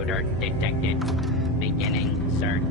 intruder detected. Beginning search.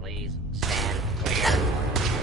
Please stand clear.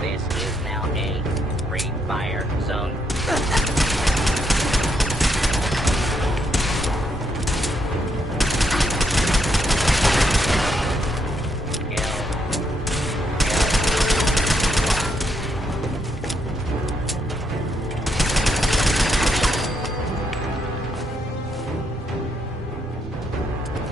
This is now a free fire zone.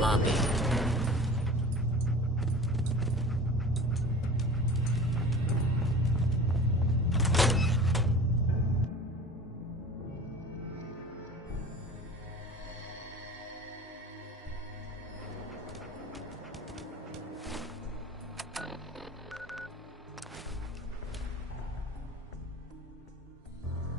Lobby.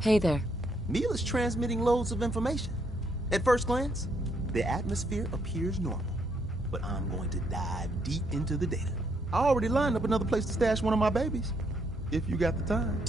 Hey there. Neil is transmitting loads of information. At first glance, the atmosphere appears normal, but I'm going to dive deep into the data. I already lined up another place to stash one of my babies, if you got the time.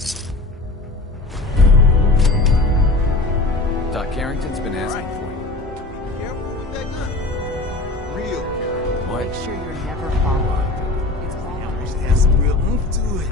Doc Carrington's been asking for you. Be careful with that gun. Real careful. What? Make sure you're never followed. It's all Just have some real oomph to it.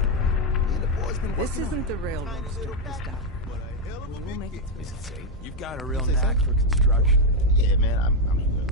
And the boy's been This working on isn't the railroad tiny little strip, package, Scott. but a hell of a We'll big make it hit. through. Is it safe? You've got a real Say knack something. for construction. Yeah, man. I mean,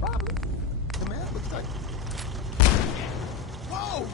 probably. The man looks like. Whoa!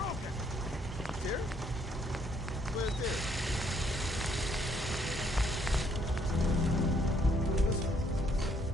Terry? Where's Terry?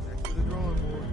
Back to the drawing board.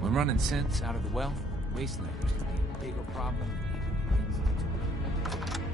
When running sense out of the wealth, wastelanders can be a bigger problem than even the institute.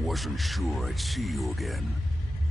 Wasn't sure I'd see you again.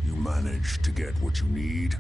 You managed to get what you need?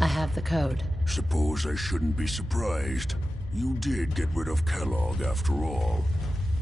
I have the code. Suppose I shouldn't be surprised. You did get rid of Kellogg after all.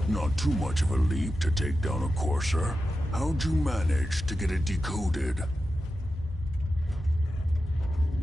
Not too much of a leap to take down a Courser. How'd you manage to get it decoded?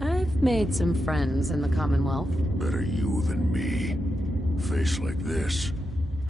I've made some friends in the Commonwealth. Better you than me. Face like this,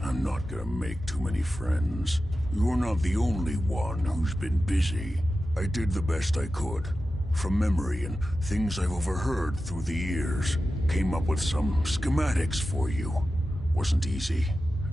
I'm not gonna make too many friends. You're not the only one who's been busy. I did the best I could. From memory and things I've overheard through the years. Came up with some schematics for you. Wasn't easy.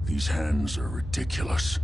These hands are ridiculous.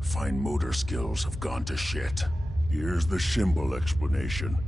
Fine motor skills have gone to shit. Here's the symbol explanation.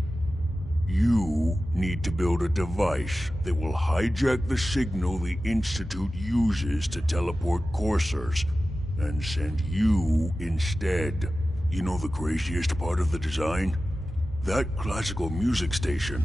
You need to build a device that will hijack the signal the Institute uses to teleport coursers, and send you instead. You know the craziest part of the design? That classical music station.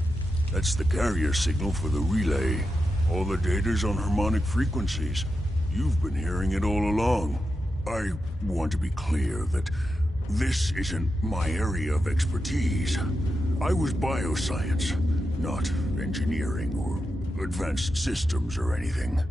That's the carrier signal for the relay. All the data's on harmonic frequencies. You've been hearing it all along. I want to be clear that this isn't my area of expertise. I was bioscience, not engineering or advanced systems or anything.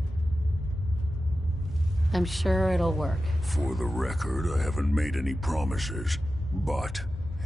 I'm sure it'll work. For the record, I haven't made any promises, but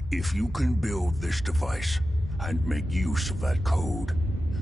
if you can build this device and make use of that code,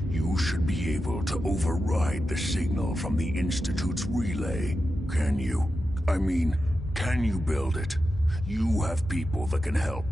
you should be able to override the signal from the Institute's relay. Can you? I mean, can you build it? You have people that can help.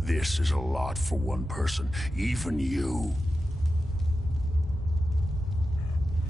This is a lot for one person, even you.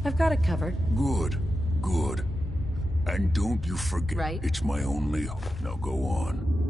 I've got it covered. Good, good. And don't you forget, Right. It's my only hope. Now go on.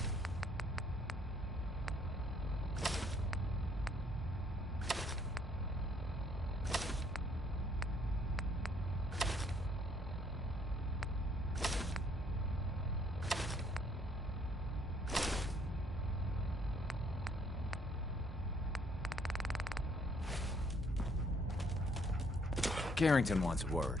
Carrington wants a word.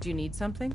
Do you need something?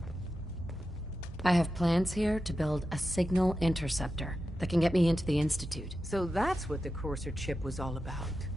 I have plans here to build a signal interceptor that can get me into the Institute. So that's what the Courser chip was all about.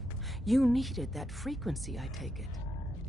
You needed that frequency, I take it.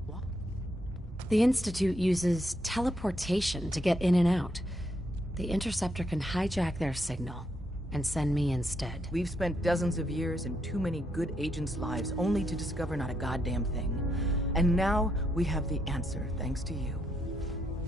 What? The Institute uses teleportation to get in and out. The interceptor can hijack their signal and send me instead. We've spent dozens of years and too many good agents' lives only to discover not a goddamn thing. And now we have the answer, thanks to you.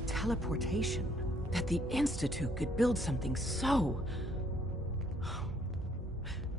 Teleportation. That the Institute could build something so...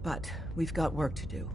But we've got work to do.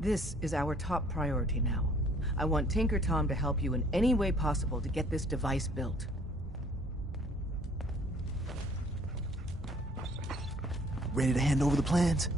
This is our top priority now. I want Tinker Tom to help you in any way possible to get this device built. Ready to hand over the plans?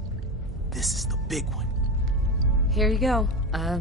This is the big one. Here you go.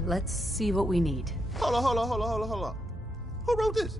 Let's see what we need. Hold on. Who wrote this?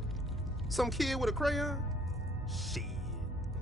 Some kid with a crayon? Shit.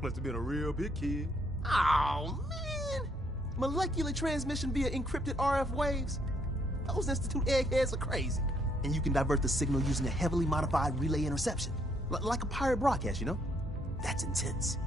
Must have been a real big kid. Oh, man. Molecular transmission via encrypted RF waves? Those Institute eggheads are crazy. And you can divert the signal using a heavily modified relay interception. Like a pirate broadcast, you know? That's intense.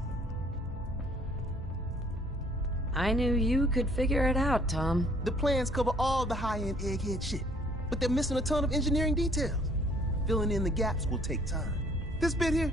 I knew you could figure it out, Tom. The plans cover all the high-end egghead shit, but they're missing a ton of engineering details. Filling in the gaps will take time. This bit here,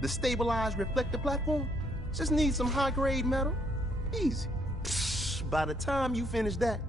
the stabilized reflector platform, just needs some high-grade metal. Easy. Psh, by the time you finish that,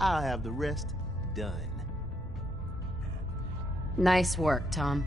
I'll have the rest done. Nice work, Tom.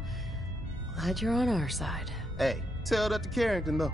Glad you're on our side. Hey, tell that to Carrington, though.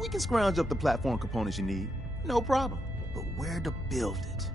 We can scrounge up the platform components you need. No problem. But where to build it?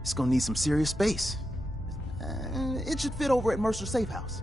It's gonna need some serious space. It should fit over at Mercer Safe House.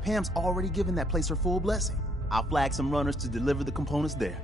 Pam's already given that place her full blessing. I'll flag some runners to deliver the components there.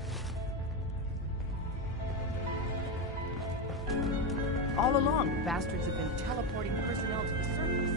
All along, the bastards have been teleporting personnel to the surface.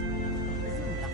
This is nothing.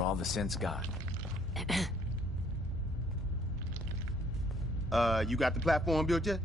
All the synths got. You got the platform built yet?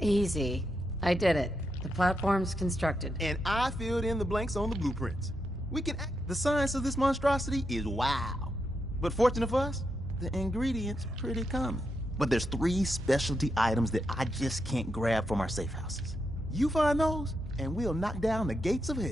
Easy. I did it. The platform's constructed. And I filled in the blanks on the blueprints. We can act. The science of this monstrosity is wow. But fortunate for us, the ingredients pretty common. But there's 3 specialty items that I just can't grab from our safe houses. You find those, and we'll knock down the gates of hell.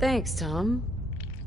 Thanks, Tom.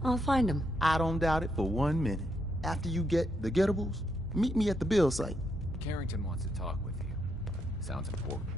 I'll find them. I don't doubt it for 1 minute. After you get the gettables, meet me at the build site. Carrington wants to talk with you. Sounds important.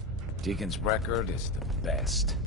Deacon's record is the best.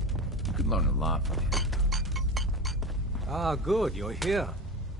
You could learn a lot from him. Ah, good, you're here.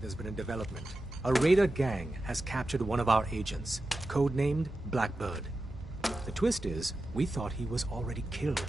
There's been a development. A raider gang has captured one of our agents, codenamed Blackbird. The twist is, we thought he was already killed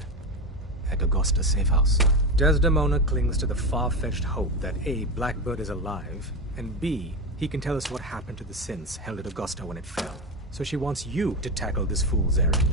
at Augusta's safe house. Desdemona clings to the far-fetched hope that A, Blackbird is alive, and B, he can tell us what happened to the synths held at Augusta when it fell. So she wants you to tackle this fool's errand.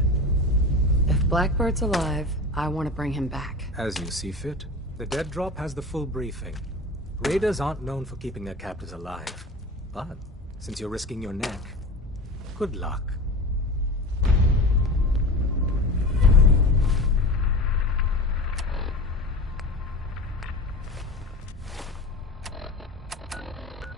If Blackbird's alive, I want to bring him back. As you see fit. The Dead Drop has the full briefing. Raiders aren't known for keeping their captives alive. But, since you're risking your neck, good luck.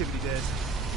activity, Des.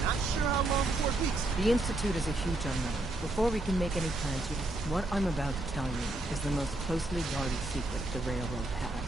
Not sure how long before it peaks. The Institute is a huge unknown. Before we can make any plans, what I'm about to tell you is the most closely guarded secret the Railroad has.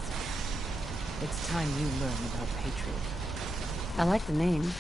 It's time you learn about Patriot. I like the name.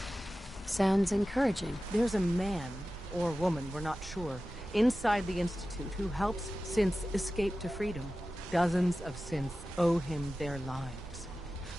Sounds encouraging. There's a man, or woman, we're not sure, inside the Institute who helps synths escape to freedom. Dozens of synths owe him their lives.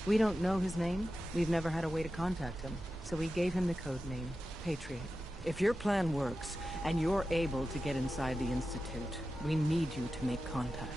We don't know his name. We've never had a way to contact him. So we gave him the code name, Patriot. If your plan works, and you're able to get inside the Institute, we need you to make contact.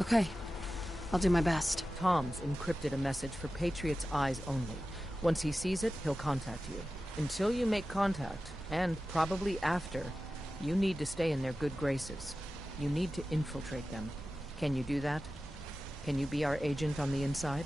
Okay. I'll do my best. Tom's encrypted a message for Patriot's eyes only. Once he sees it, he'll contact you. Until you make contact, and probably after, you need to stay in their good graces. You need to infiltrate them. Can you do that? Can you be our agent on the inside?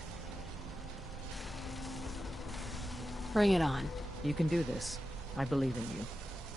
Bring it on. You can do this. I believe in you.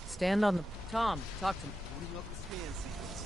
Stand on the... Tom, talk to me. Booting up the scan sequence.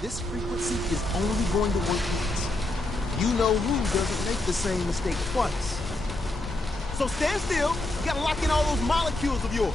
This frequency is only going to work once. You know who doesn't make the same mistake twice. So stand still. You gotta lock in all those molecules of yours.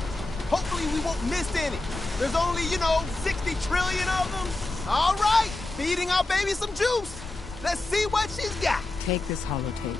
Hopefully we won't miss any. There's only, 60 trillion of them. All right, feeding our baby some juice. Let's see what she's got. Take this holotape.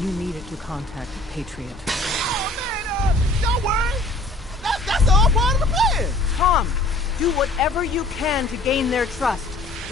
You need it to contact Patriot. Oh, man, don't worry. That's all part of the plan. Tom, do whatever you can to gain their trust.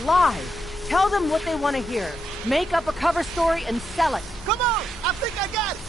Lie. Tell them what they want to hear. Make up a cover story and sell it. Come on, I think I got it.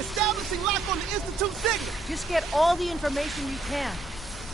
Establishing lock on the Institute signal. Just get all the information you can.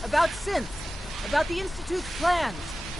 About synths. About the Institute's plans.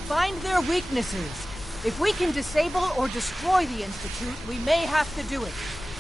Find their weaknesses. If we can disable or destroy the Institute, we may have to do it.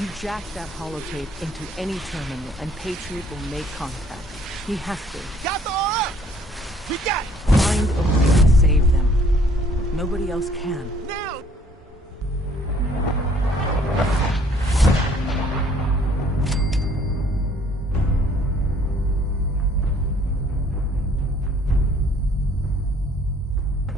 You jack that holotape into any terminal and Patriot will make contact. He has to. Got the RF. We got it. Find a way to save them. Nobody else can. Now.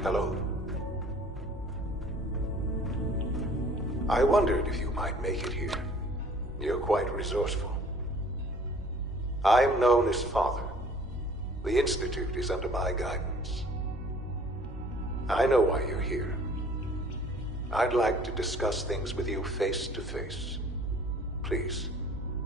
Hello. I wondered if you might make it here. You're quite resourceful. I'm known as Father. The Institute is under my guidance. I know why you're here. I'd like to discuss things with you face to face. Please,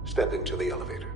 step into the elevator.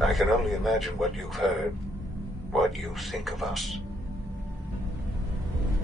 I can only imagine what you've heard, what you think of us.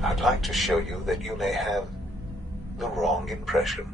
I'd like to show you that you may have the wrong impression.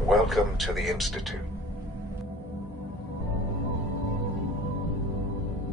Welcome to the Institute.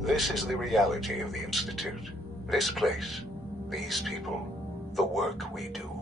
This is the reality of the Institute. This place, these people, the work we do.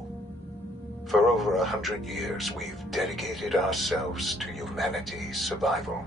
For over 100 years, we've dedicated ourselves to humanity's survival.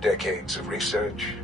Decades of research,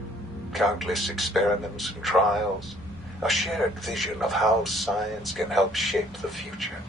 countless experiments and trials, a shared vision of how science can help shape the future.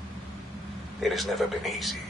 It has never been easy,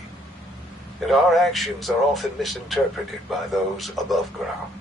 and our actions are often misinterpreted by those above ground.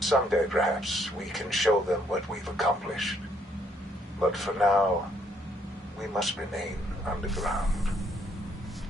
Someday, perhaps, we can show them what we've accomplished. But for now, we must remain underground.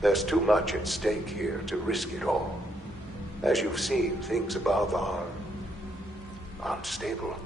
There's too much at stake here to risk it all. As you've seen, things above are unstable.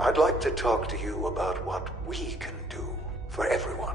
I'd like to talk to you about what we can do for everyone.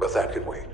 But that can wait.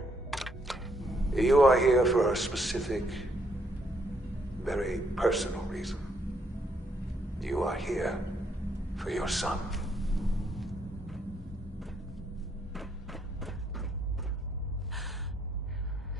You are here for a specific, very personal reason. You are here for your son.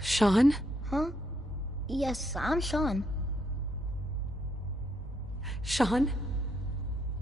Sean? Huh? Yes, I'm Sean. Sean?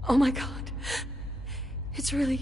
Oh my god. It's really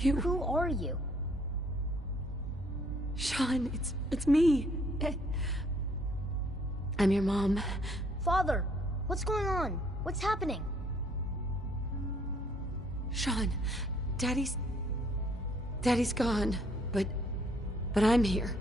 you. Who are you? Sean, it's me. I'm your mom. Father, what's going on? What's happening? Sean, Daddy's gone, but I'm here.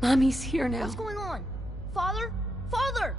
Mommy's here now. What's going on? Father? Father!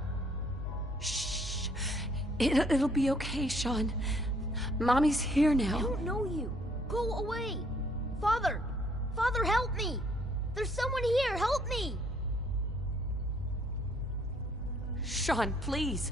Shh. It'll be okay, Sean. Mommy's here now. I don't know you. Go away. Father! Father, help me! There's someone here, help me! Sean, please.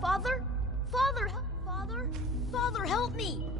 Father? Father! Father? Father, help me!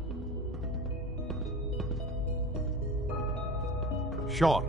Sean.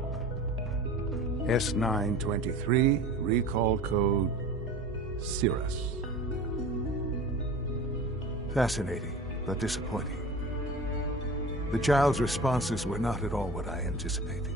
S923, recall code Cirrus. Fascinating, but disappointing. The child's responses were not at all what I anticipated.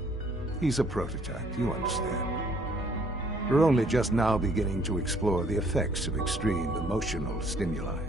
He's a prototype, you understand. We're only just now beginning to explore the effects of extreme emotional stimuli.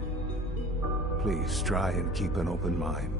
Please try and keep an open mind.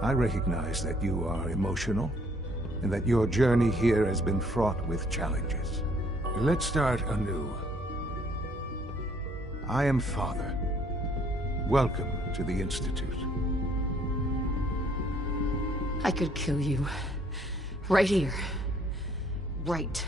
I recognize that you are emotional, and that your journey here has been fraught with challenges. Let's start anew. I am Father. Welcome to the Institute. I could kill you. Right here. Right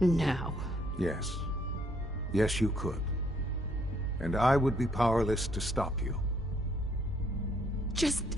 now. Yes. Yes, you could. And I would be powerless to stop you. Just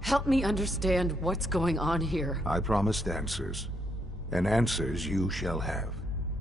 help me understand what's going on here. I promised answers, and answers you shall have.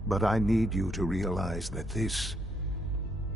But I need you to realize that this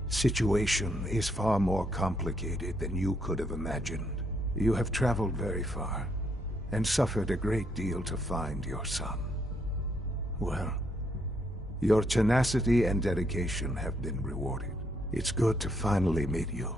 situation is far more complicated than you could have imagined. You have traveled very far, and suffered a great deal to find your son. Well, your tenacity and dedication have been rewarded. It's good to finally meet you,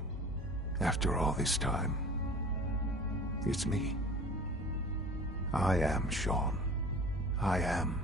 after all this time. It's me. I am Sean. I am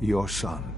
your son.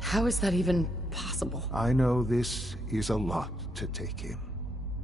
How is that even possible? I know this is a lot to take in.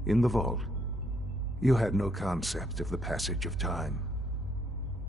In the vault, you had no concept of the passage of time.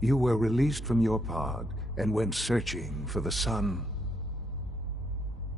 You were released from your pod and went searching for the son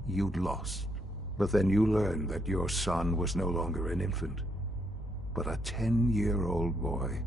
you'd lost. But then you learned that your son was no longer an infant, but a 10-year-old boy.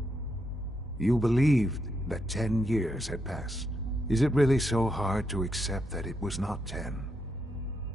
You believed that 10 years had passed. Is it really so hard to accept that it was not 10,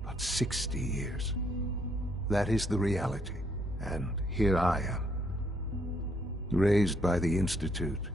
but 60 years? That is the reality, and here I am. Raised by the Institute,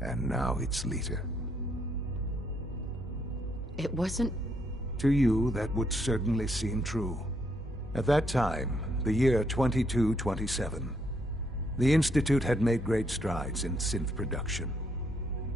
and now its leader. It wasn't... To you, that would certainly seem true. At that time, the year 2227, the Institute had made great strides in synth production.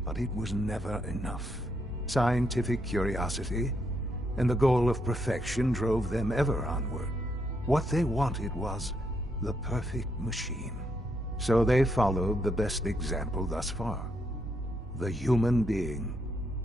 But it was never enough. Scientific curiosity and the goal of perfection drove them ever onward. What they wanted was the perfect machine. So they followed the best example thus far. The human being.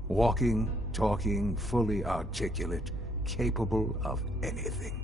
Walking, talking, fully articulate, capable of anything.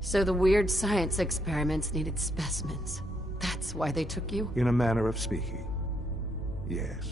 So the weird science experiments needed specimens. That's why they took you? In a manner of speaking, yes.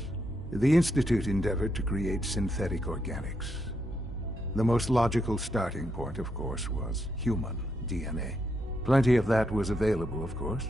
The Institute endeavored to create synthetic organics. The most logical starting point, of course, was human DNA. Plenty of that was available, of course.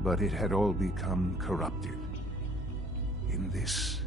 But it had all become corrupted. In this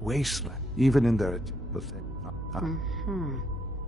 wasteland, even in the...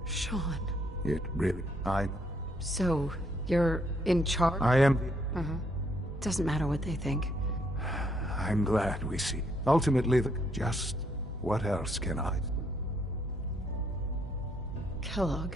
Sean. It really... So, you're in charge? I am... Doesn't matter what they think. I'm glad we see. Ultimately, just what else can I... Kellogg.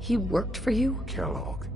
He worked for you? Kellogg.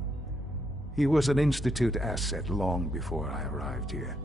He was an Institute asset long before I arrived here.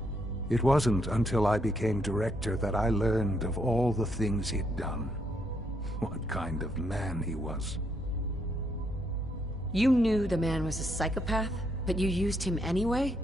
It wasn't until I became director that I learned of all the things he'd done. What kind of man he was. You knew the man was a psychopath, but you used him anyway?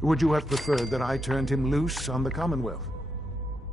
Would you have preferred that I turned him loose on the Commonwealth?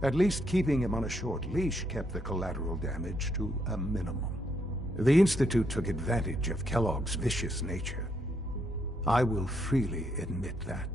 At least keeping him on a short leash kept the collateral damage to a minimum. The Institute took advantage of Kellogg's vicious nature. I will freely admit that.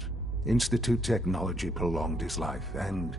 Institute technology prolonged his life, and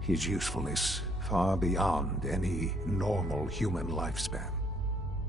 his usefulness far beyond any normal human lifespan.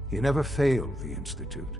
He never failed the Institute,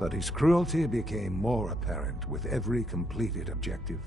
but his cruelty became more apparent with every completed objective.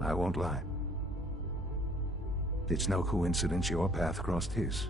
I won't lie. It's no coincidence your path crossed his.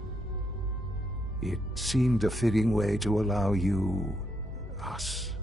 It seemed a fitting way to allow you, us,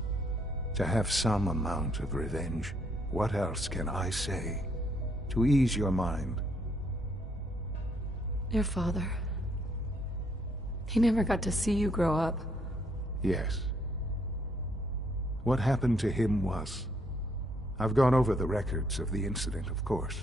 to have some amount of revenge. What else can I say to ease your mind? Your father. He never got to see you grow up. Yes. What happened to him was... I've gone over the records of the incident, of course.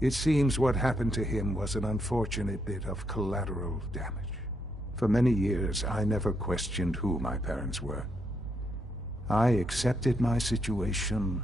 It seems what happened to him was an unfortunate bit of collateral damage. For many years, I never questioned who my parents were. I accepted my situation,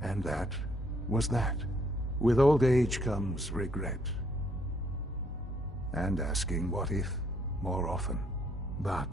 and that was that. With old age comes regret. And asking what if more often. But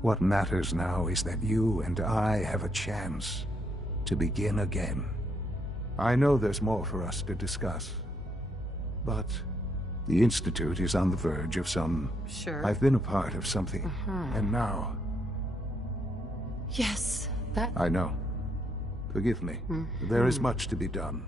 what matters now is that you and I have a chance to begin again. I know there's more for us to discuss, but the Institute is on the verge of some... Sure. I've been a part of something, and now... Yes, that... I know. Forgive me. There is much to be done.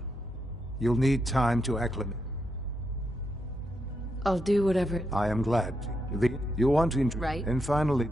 You'll need time to acclimate. I'll do whatever... I am glad. You want to... Right. And finally...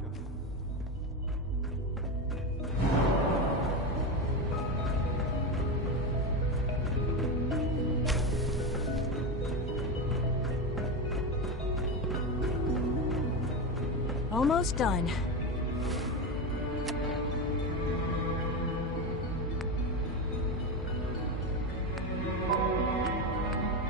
Almost done.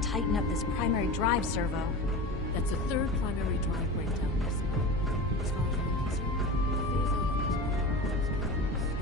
Tighten up this primary drive servo. That's a third primary drive breakdown. As far as we're concerned,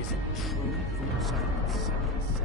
is it true from 777?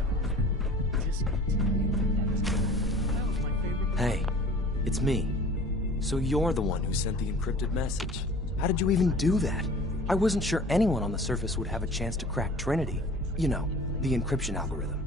Discontinued. That was my favorite. Hey, it's me. So you're the one who sent the encrypted message. How did you even do that? I wasn't sure anyone on the surface would have a chance to crack Trinity. You know, the encryption algorithm.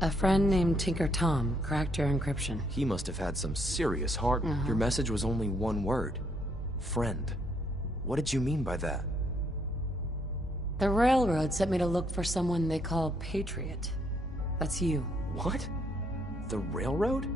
A friend named Tinker Tom cracked your encryption. He must have had some serious heart. Your message was only one word. Friend. What did you mean by that? The Railroad sent me to look for someone they call Patriot. That's you. What? The Railroad?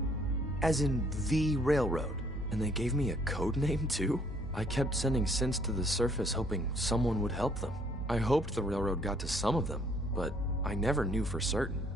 As in the Railroad? And they gave me a code name too? I kept sending synths to the surface hoping someone would help them. I hoped the Railroad got to some of them, but I never knew for certain.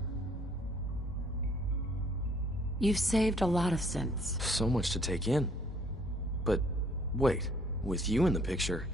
You've saved a lot of synths. So much to take in. But wait, with you in the picture,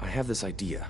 I have this idea.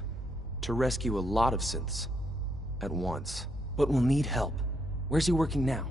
To rescue a lot of synths. At once. But we'll need help. Where's he working now?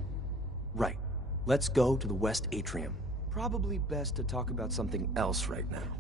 Right. Let's go to the West Atrium. Probably best to talk about something else right now.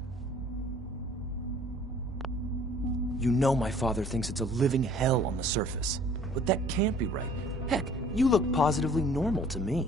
You know my father thinks it's a living hell on the surface. But that can't be right. Heck, you look positively normal to me.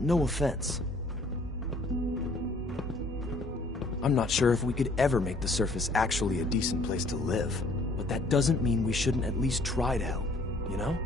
No offense. I'm not sure if we could ever make the surface actually a decent place to live. But that doesn't mean we shouldn't at least try to help, you know?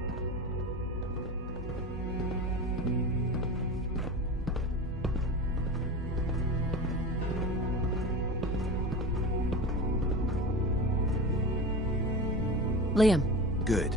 Liam. Good.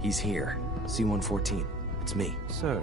He's here. C-114. It's me. Sir,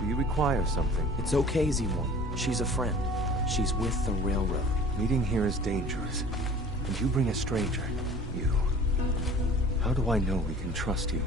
do you require something? It's okay, Z-1. She's a friend. She's with the railroad. Meeting here is dangerous. And you bring a stranger. You. How do I know we can trust you?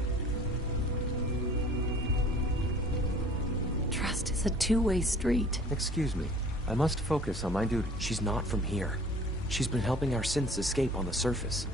Trust is a two-way street. Excuse me. I must focus on my duty. She's not from here. She's been helping our synths escape on the surface.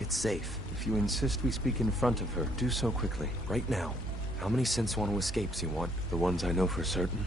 It's safe. If you insist we speak in front of her, do so quickly. Right now. How many synths want to escape, C1? The ones I know for certain?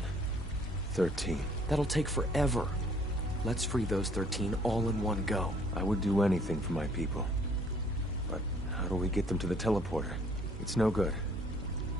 13. That'll take forever. Let's free those 13 all in one go. I would do anything for my people. But how do we get them to the teleporter? It's no good.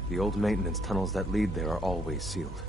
The old maintenance tunnels that lead there are always sealed.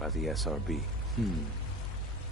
By the SRB.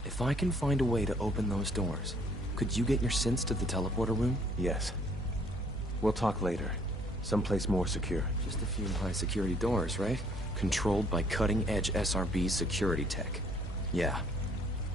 If I can find a way to open those doors, could you get your synths to the teleporter room? Yes. We'll talk later. Someplace more secure. Just a few high-security doors, right? Controlled by cutting-edge SRB security tech. Yeah.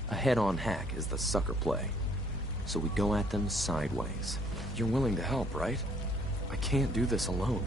A head-on hack is the sucker play. So we go at them sideways. You're willing to help, right? I can't do this alone.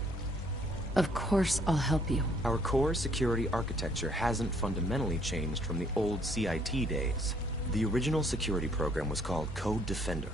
Of course I'll help you. Our core security architecture hasn't fundamentally changed from the old CIT days. The original security program was called Code Defender.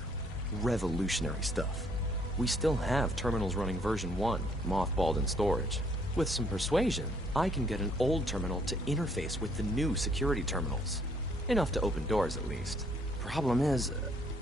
Revolutionary stuff. We still have terminals running version 1, mothballed in storage. With some persuasion, I can get an old terminal to interface with the new security terminals. Enough to open doors, at least. Problem is,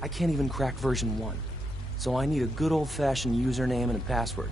I can't even crack version 1. So I need a good old-fashioned username and a password.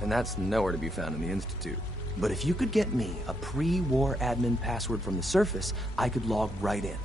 And that's nowhere to be found in the Institute. But if you could get me a pre-war admin password from the surface, I could log right in.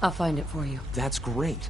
I'll find it for you. That's great.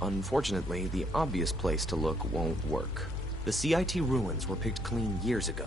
Unfortunately, the obvious place to look won't work. The CIT ruins were picked clean years ago,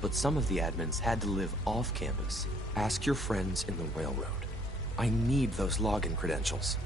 but some of the admins had to live off campus. Ask your friends in the railroad. I need those login credentials.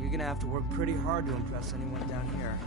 You're gonna have to work pretty hard to impress anyone down here.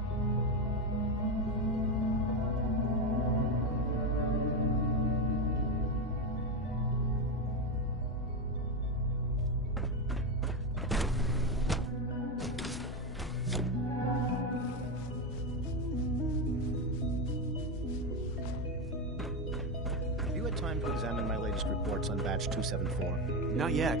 Time to examine my latest reports on Batch 274. Not yet.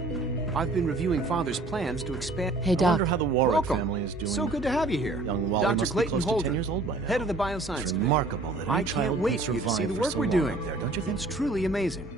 I've been reviewing Father's plans to expand... Hey, Doc. I wonder how the Warwick Welcome. family is doing. So good to have you here. Young Wally Dr. must Clayton be close to Holden, 10 years old by now. head of the bioscience It's division. remarkable that any I child can't wait can for you to see survive the for work so we're long doing. up there, don't you think? It's truly amazing.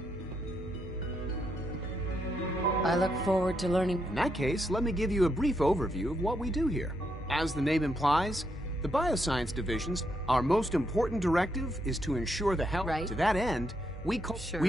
I look forward to learning. In that case, let me give you a brief overview of what we do here. As the name implies, the bioscience divisions, our most important directive is to ensure the health. Right. To that end, we've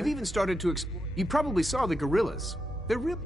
even started to explore. You probably saw the gorillas. They're really...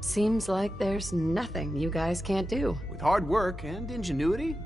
Seems like there's nothing you guys can't do. With hard work and ingenuity,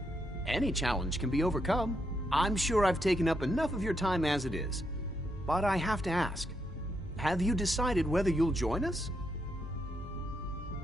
any challenge can be overcome. I'm sure I've taken up enough of your time as it is. But I have to ask, have you decided whether you'll join us?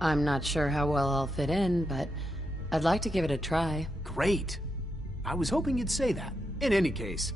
I'm not sure how well I'll fit in, but I'd like to give it a try. Great. I was hoping you'd say that. In any case,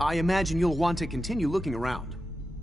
I imagine you'll want to continue looking around.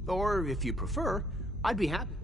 Or, if you prefer, I'd be happy.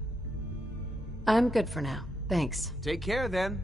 I'm good for now. Thanks. Take care, then.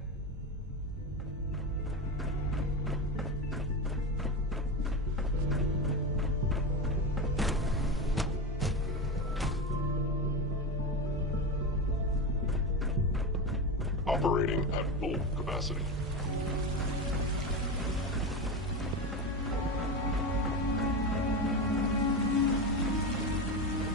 Operating at full capacity.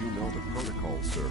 You know the protocols, sir.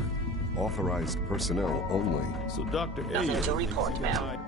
Authorized personnel only. So Dr. A... Nothing to report, ma'am.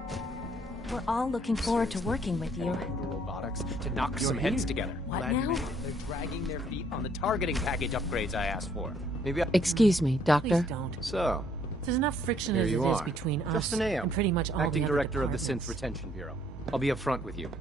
We're all looking forward to working with you. Robotics to knock some heads together. What Glad you now? made it. They're dragging their feet on the targeting package upgrades I asked for. Maybe Excuse me, Doctor. Please don't. So, There's enough friction here as it you is are. between us Justin Ayo, and pretty much all Acting the other Director of the departments. Synth Retention Bureau. I'll be upfront with you.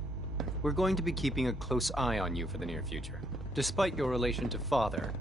We're going to be keeping a close eye on you for the near future. Despite your relation to Father,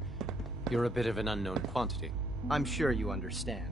you're a bit of an unknown quantity. I'm sure you understand.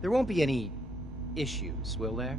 There won't be any issues, will there?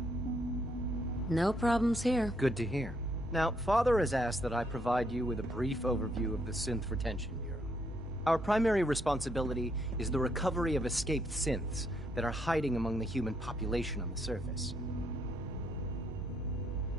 No problems here. Good to hear. Now, Father has asked that I provide you with a brief overview of the Synth Retention Bureau. Our primary responsibility is the recovery of escaped synths that are hiding among the human population on the surface.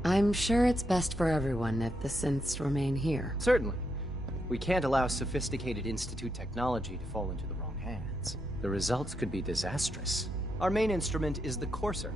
I'm sure it's best for everyone if the synths remain here. Certainly. We can't allow sophisticated Institute technology to fall into the wrong hands. The results could be disastrous. Our main instrument is the Courser,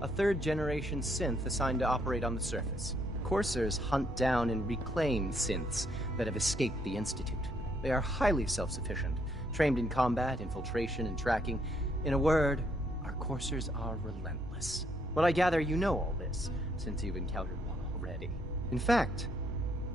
a third-generation synth assigned to operate on the surface. Coursers hunt down and reclaim synths that have escaped the Institute. They are highly self-sufficient, trained in combat, infiltration, and tracking. In a word, our Coursers are relentless. But I gather you know all this, since you've encountered one already. In fact,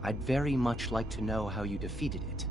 I'd very much like to know how you defeated it.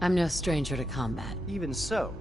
I'm no stranger to combat. Even so,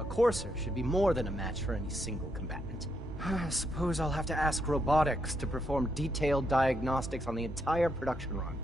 a Courser should be more than a match for any single combatant. I suppose I'll have to ask robotics to perform detailed diagnostics on the entire production run.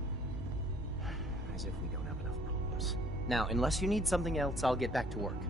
As if we don't have enough problems. Now, unless you need something else, I'll get back to work.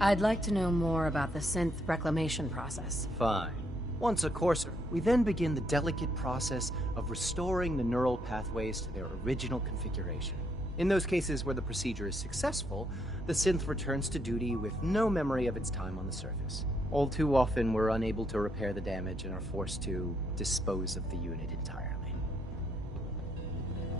I'd like to know more about the synth reclamation process. Fine. Once a Courser, we then begin the delicate process of restoring the neural pathways to their original configuration. In those cases where the procedure is successful, the synth returns to duty with no memory of its time on the surface. All too often, we're unable to repair the damage and are forced to dispose of the unit entirely.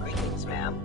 Greetings, ma'am.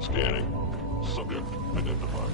Scanning. Subject identified.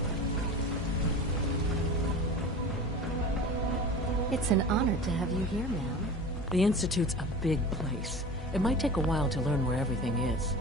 It's an honor to have you here, ma'am. The Institute's a big place. It might take a while to learn where everything is.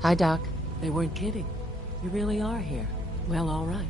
Hi, Doc. They weren't kidding. You really are here. Well, all right.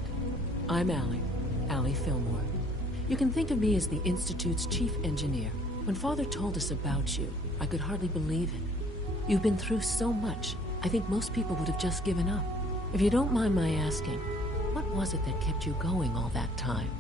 I'm Allie Fillmore. You can think of me as the Institute's chief engineer. When Father told us about you, I could hardly believe it. You've been through so much, I think most people would have just given up. If you don't mind my asking, what was it that kept you going all that time?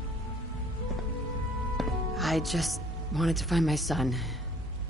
I just wanted to find my son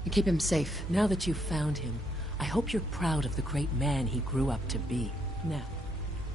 and keep him safe. Now that you've found him, I hope you're proud of the great man he grew up to be. Now,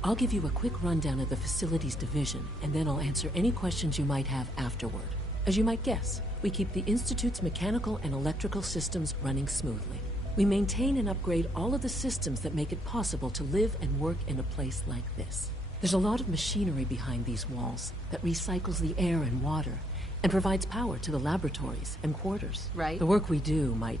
I'll give you a quick rundown of the facilities division, and then I'll answer any questions you might have afterward. As you might guess, we keep the Institute's mechanical and electrical systems running smoothly. We maintain and upgrade all of the systems that make it possible to live and work in a place like this. There's a lot of machinery behind these walls that recycles the air and water, and provides power to the laboratories and quarters. Right. The work we do might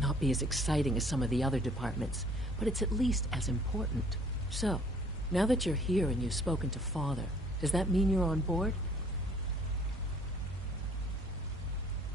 not be as exciting as some of the other departments, but it's at least as important. So, now that you're here and you've spoken to Father, does that mean you're on board?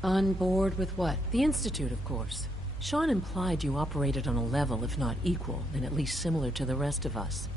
On board with what? The Institute, of course. Sean implied you operated on a level, if not equal, then at least similar to the rest of us.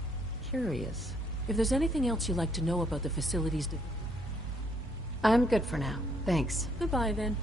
Curious. If there's anything else you'd like to know about the facilities... I'm good for now. Thanks. Goodbye, then.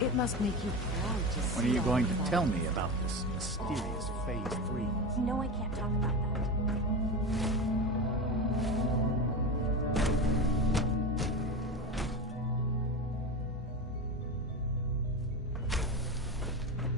It must make you proud to see. When are you all going the to tell me progress. about this mysterious Phase 3? No, I can't talk about that.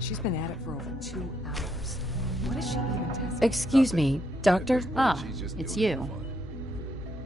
She's been at it for over 2 hours. What is she even testing? Excuse me, Doctor? Ah, it's you.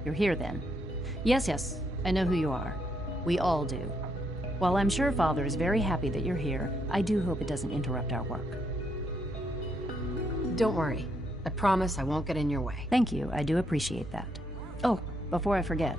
You're here then. Yes, I know who you are. We all do. While I'm sure Father is very happy that you're here, I do hope it doesn't interrupt our work. Don't worry. I promise I won't get in your way. Thank you, I do appreciate that. Oh, before I forget,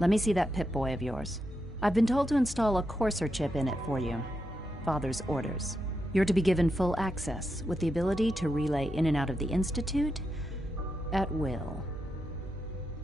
let me see that Pip-Boy of yours. I've been told to install a Courser chip in it for you. Father's orders. You're to be given full access, with the ability to relay in and out of the Institute at will.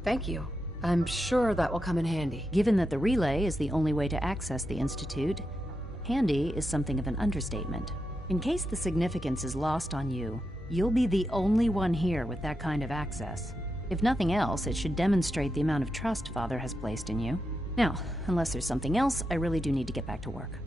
Thank you. I'm sure that will come in handy. Given that the relay is the only way to access the Institute, handy is something of an understatement. In case the significance is lost on you, you'll be the only one here with that kind of access. If nothing else, it should demonstrate the amount of trust Father has placed in you. Now, unless there's something else, I really do need to get back to work.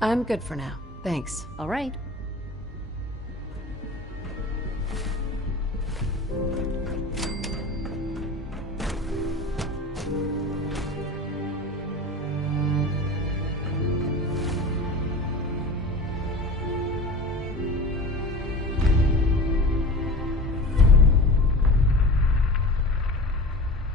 I'm good for now. Thanks. All right.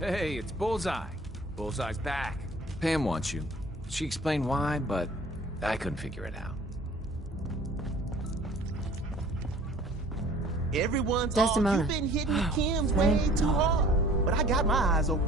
Hey, it's Bullseye. Bullseye's back. Pam wants you. She explained why, but I couldn't figure it out. Everyone's Desdemona. you've been hitting the chems way too hard. But I got my eyes open.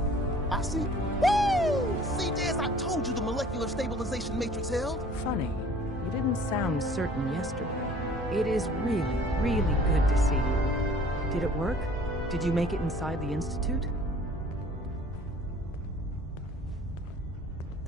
I see. Woo! See, Jess, I told you the molecular stabilization matrix held. Funny, you didn't sound certain yesterday. It is really, really good to see you. Did it work? Did you make it inside the Institute?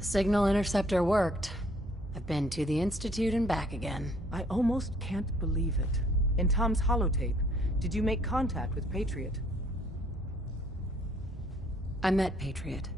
The signal interceptor worked. I've been to the Institute and back again. I almost can't believe it. In Tom's holotape, did you make contact with Patriot? I met Patriot.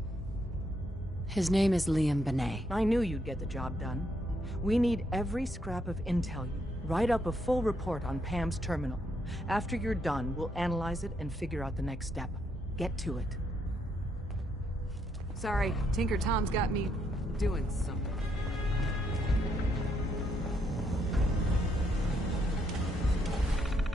His name is Liam Benet. I knew you'd get the job done. We need every scrap of intel you. Write up a full report on Pam's terminal. After you're done, we'll analyze it and figure out the next step. Get to it. Sorry, Tinker Tom's got me doing something.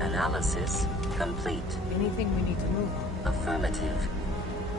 Analysis complete. Anything we need to move on? Affirmative.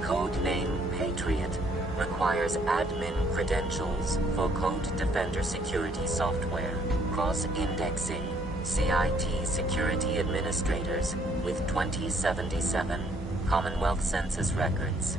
Codename Patriot requires admin credentials for Code Defender security software. Cross-indexing CIT security administrators with 2077 Commonwealth Census records.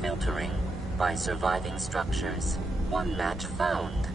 Filtering by surviving structures. One match found.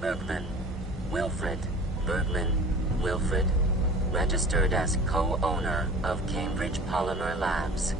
Bergman. Wilfred. Bergman. Wilfred. Registered as co-owner of Cambridge Polymer Labs.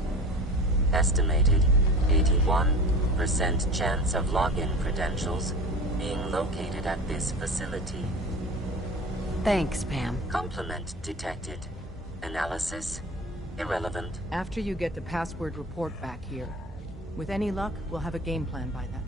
Estimated 81% chance of login credentials being located at this facility. Thanks, Pam. Complement detected. Analysis irrelevant. After you get the password report back here. With any luck, we'll have a game plan by then.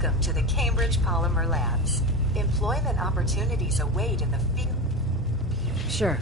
Welcome to the Cambridge Polymer Labs. Employment opportunities await in the field. Sure.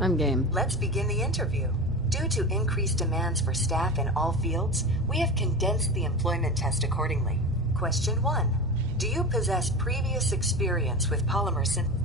I'm game. Let's begin the interview. Due to increased demands for staff in all fields, we have condensed the employment test accordingly. Question 1. Do you possess previous experience with polymer synthesis?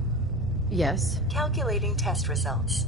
Yes. Calculating test results.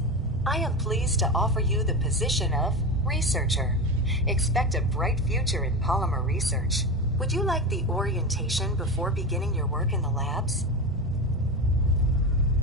I am pleased to offer you the position of researcher. Expect a bright future in polymer research. Would you like the orientation before beginning your work in the labs?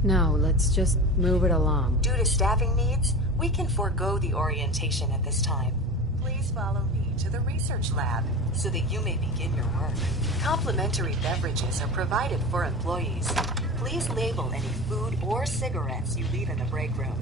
No, let's just move it along. Due to staffing needs, we can forego the orientation at this time. Please follow me to the research lab so that you may begin your work. Complimentary beverages are provided for employees. Please label any food or cigarettes you leave in the break room.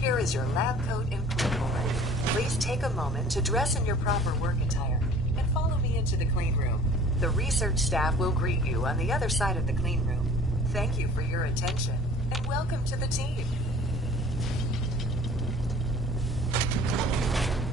Here is your lab coat and clean already. Please take a moment to dress in your proper work attire and follow me into the clean room. The research staff will greet you on the other side of the clean room. Thank you for your attention and welcome to the team.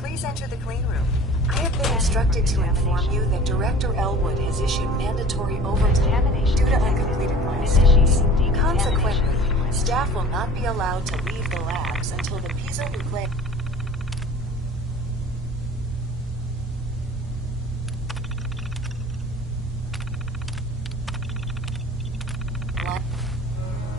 Please enter the clean room. I have been instructed to inform you that Director Elwood has issued mandatory overtime due to uncompleted milestones. Consequently, staff will not be allowed to leave the labs until the piezonucleic...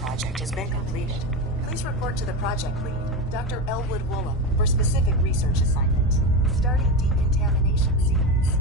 project has been completed. Please report to the project lead, Dr. Elwood Woolham, for specific research assignment. Starting decontamination sequence.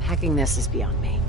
Hacking this is beyond me.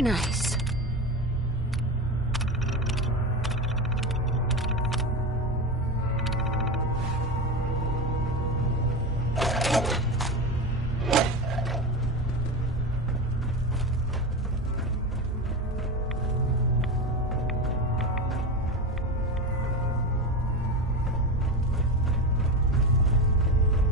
Nice.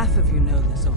half of you know this.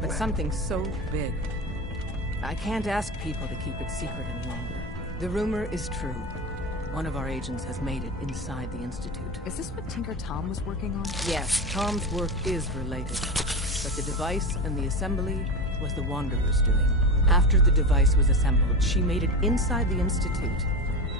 But something so big. I can't ask people to keep it secret any longer. The rumor is true. One of our agents has made it inside the Institute. Is this what Tinker Tom was working on? Yes, Tom's work is related. But the device and the assembly was the Wanderer's doing. After the device was assembled, she made it inside the Institute,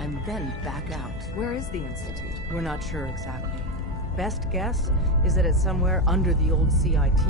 and then back out. Where is the Institute? We're not sure exactly. Best guess is that it's somewhere under the old CIT.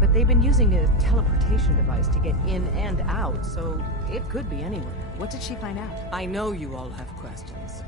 But they've been using a teleportation device to get in and out, so it could be anywhere. What did she find out? I know you all have questions,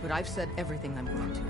but I've said everything I'm going to.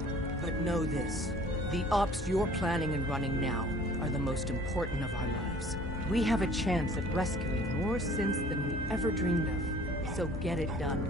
But know this, the ops you're planning and running now are the most important of our lives. We have a chance at rescuing more synths than we ever dreamed of, so get it done.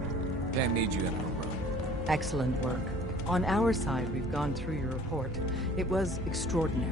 Can't need you in a room. Excellent work. On our side, we've gone through your report. It was extraordinary.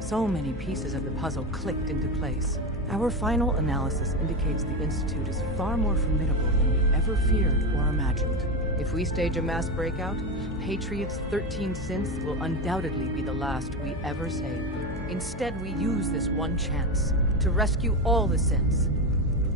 So many pieces of the puzzle clicked into place. Our final analysis indicates the Institute is far more formidable than we ever feared or imagined. If we stage a mass breakout, Patriot's 13 synths will undoubtedly be the last we ever save. Instead, we use this one chance to rescue all the synths.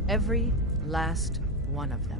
Every last one of them.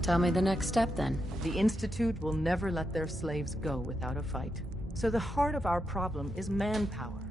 Tell me the next step, then. The Institute will never let their slaves go without a fight. So the heart of our problem is manpower.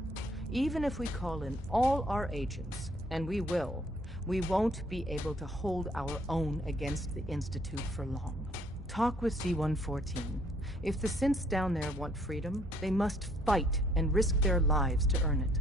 Even if we call in all our agents, and we will, we won't be able to hold our own against the Institute for long. Talk with C-114. If the synths down there want freedom, they must fight and risk their lives to earn it.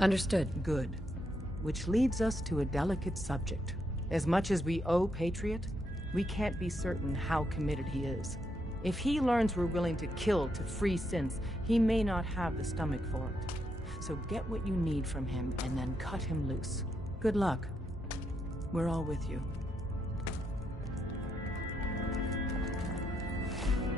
Understood. Good. Which leads us to a delicate subject. As much as we owe Patriot, we can't be certain how committed he is. If he learns we're willing to kill to free synths, he may not have the stomach for it. So get what you need from him and then cut him loose. Good luck. We're all with you.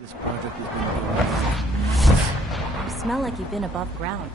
This project has been going on. You smell like you've been above ground.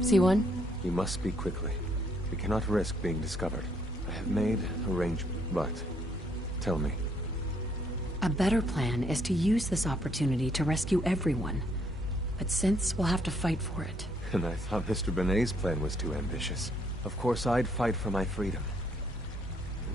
C1? You must speak quickly. We cannot risk being discovered. I have made arrangements, but... Tell me. A better plan is to use this opportunity to rescue everyone. But synths will have to fight for it. And I thought Mr. Benet's plan was too ambitious. Of course, I'd fight for my freedom.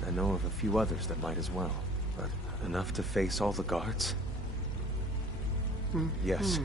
I know of a few others that might as well, but enough to face all the guards? Yes.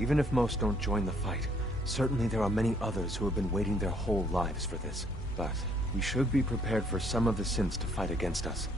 Even if most don't join the fight, certainly there are many others who have been waiting their whole lives for this. But we should be prepared for some of the synths to fight against us.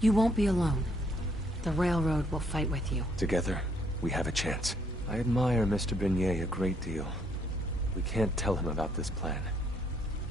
You won't be alone. The Railroad will fight with you. Together, we have a chance. I admire Mr. Benet a great deal. We can't tell him about this plan.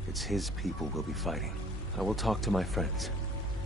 It's his people we'll be fighting. I will talk to my friends.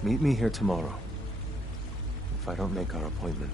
Meet me here tomorrow. If I don't make our appointment,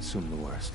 assume the worst.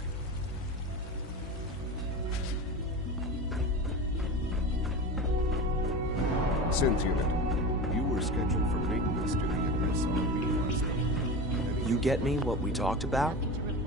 Synth unit, you were scheduled for maintenance duty at SRB last night. You get me what we talked about,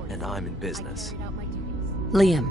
and I'm in business. Liam,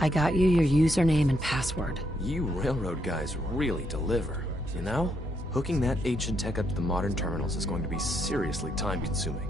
I got you your username and password. You railroad guys really deliver. You know, hooking that ancient tech up to the modern terminals is going to be seriously time-consuming.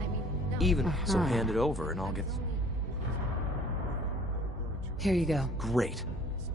Even so, hand it over and I'll get... Here you go. Great.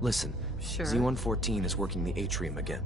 Listen, Sure. Z-114 is working the atrium again.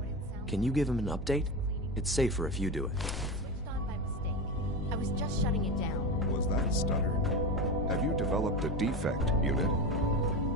Can you give him an update? It's safer if you do it. I was just shutting it down. Was that stuttered? Have you developed a defect, unit?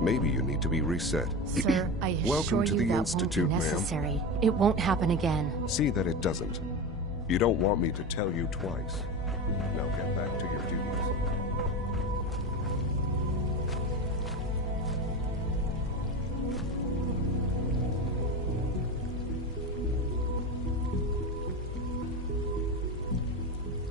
Maybe you need to be reset. Sir, I assure Welcome to you the that Institute, won't be ma'am. necessary. It won't happen again. See that it doesn't. You don't want me to tell you twice. Now get back to your duties.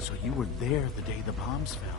So you were there the day the bombs fell.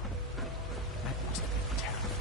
That must have been terrifying.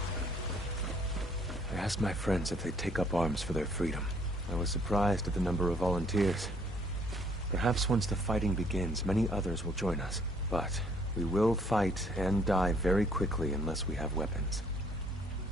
I asked my friends if they'd take up arms for their freedom. I was surprised at the number of volunteers. Perhaps once the fighting begins, many others will join us. But we will fight and die very quickly unless we have weapons.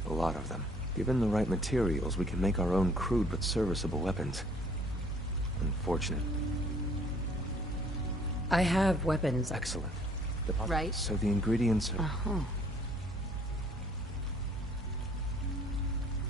A lot of them. Given the right materials, we can make our own crude but serviceable weapons. Unfortunate. I have weapons. Excellent. Right? So the ingredients are...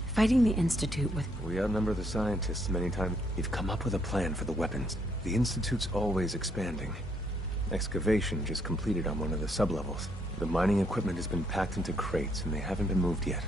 Fighting the Institute with... We outnumber the scientists many times. We've come up with a plan for the weapons. The Institute's always expanding. Excavation just completed on one of the sublevels. The mining equipment has been packed into crates, and they haven't been moved yet.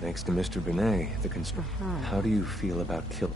Thanks to Mr. Binet, the How do you feel about killing?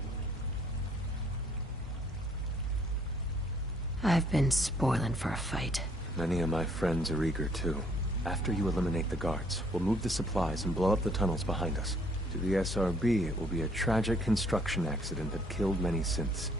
I've been spoiling for a fight. Many of my friends are eager too. After you eliminate the guards, we'll move the supplies and blow up the tunnels behind us. To the SRB, it will be a tragic construction accident that killed many synths.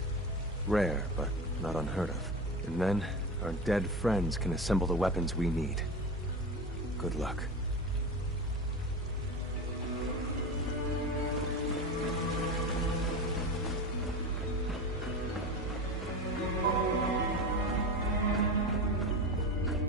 Rare, but not unheard of. And then, our dead friends can assemble the weapons we need. Good luck.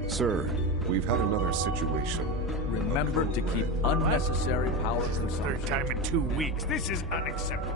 Sir, we've had another situation. Remember to keep unnecessary power consumption. Third time in 2 weeks. This is unacceptable.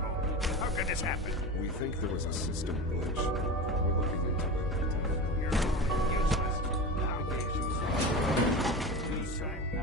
How can this happen? We think there was a system glitch. We're looking into it. You're useless.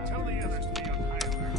Tell the others to be on high alert.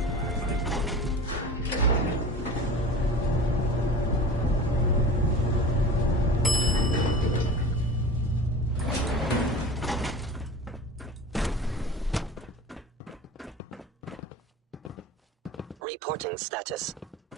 Reporting status.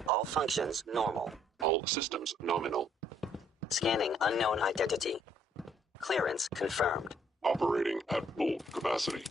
All functions normal. All systems nominal. Scanning unknown identity. Clearance confirmed. Operating at full capacity.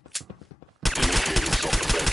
Initiating self-defense.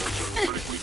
Sensor critically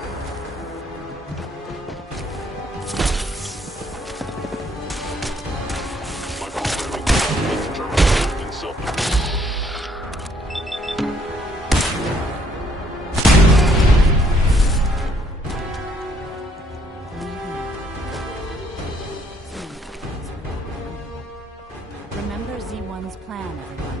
Remember Z1's plan, everyone.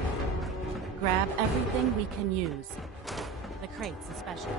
Grab everything we can use. The crates especially.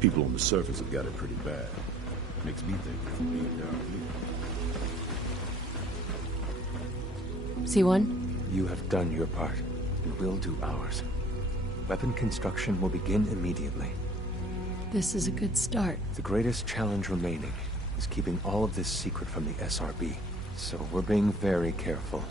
People on the surface have got it pretty bad. Makes me think if we being down here. C1? You have done your part, and we'll do ours. Weapon construction will begin immediately. This is a good start. The greatest challenge remaining is keeping all of this secret from the SRB. So we're being very careful,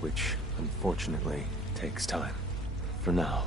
which, unfortunately, takes time. For now,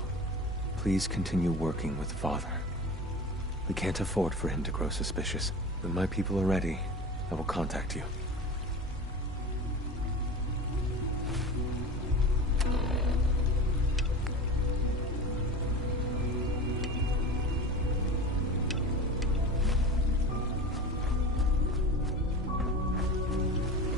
please continue working with Father. We can't afford for him to grow suspicious. When my people are ready, I will contact you.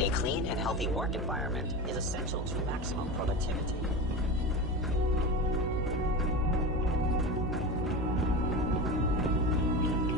A clean and healthy work environment is essential to maximum productivity.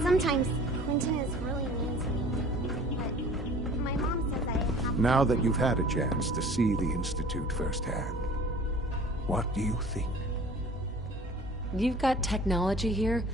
Sometimes Quentin is really mean to me, but my mom says I have... Now that you've had a chance to see the Institute firsthand, what do you think? You've got technology here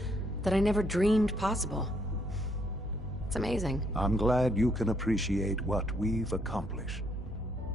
that I never dreamed possible. It's amazing. I'm glad you can appreciate what we've accomplished.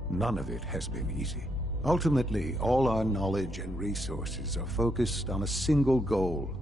None of it has been easy. Ultimately, all our knowledge and resources are focused on a single goal.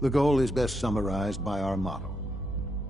The goal is best summarized by our motto: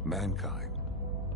mankind,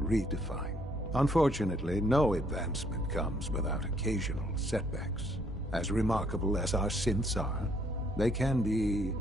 redefined. Unfortunately, no advancement comes without occasional setbacks. As remarkable as our synths are, they can be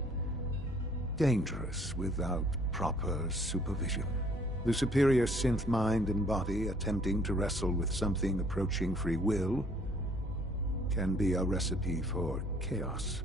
dangerous without proper supervision. The superior synth mind and body attempting to wrestle with something approaching free will can be a recipe for chaos.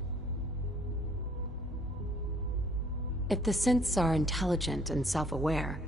If the synths are intelligent and self-aware,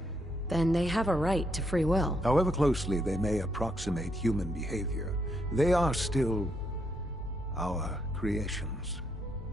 then they have a right to free will. However closely they may approximate human behavior, they are still our creations.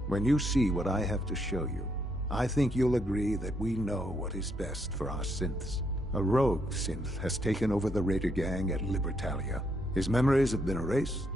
When you see what I have to show you, I think you'll agree that we know what is best for our synths. A rogue synth has taken over the Raider gang at Libertalia. His memories have been erased,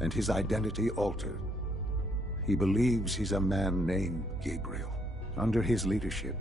and his identity altered. He believes he's a man named Gabriel. Under his leadership,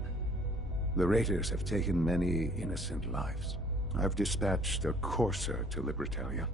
the Raiders have taken many innocent lives. I've dispatched a courser to Libertalia.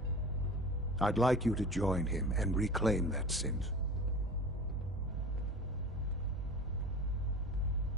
I'd like you to join him and reclaim that synth.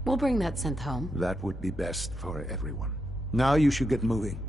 We'll bring that synth home. That would be best for everyone. Now you should get moving.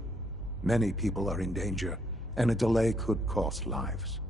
Many people are in danger, and a delay could cost lives.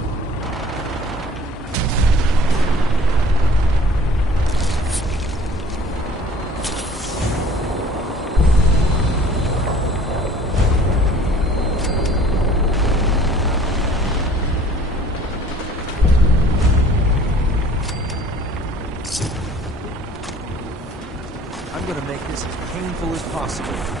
possible.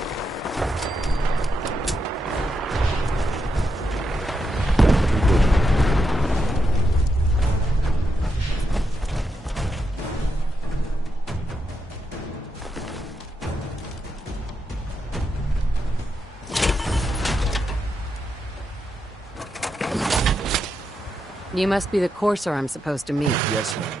You must be the courser I'm supposed to meet. Yes, ma'am.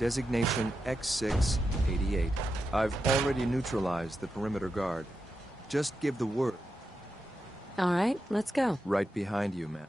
Designation X688. I've already neutralized the perimeter guard. Just give the word. All right, let's go. Right behind you, ma'am.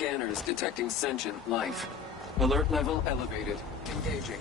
Scanners detecting sentient life. Alert level elevated. Engaging.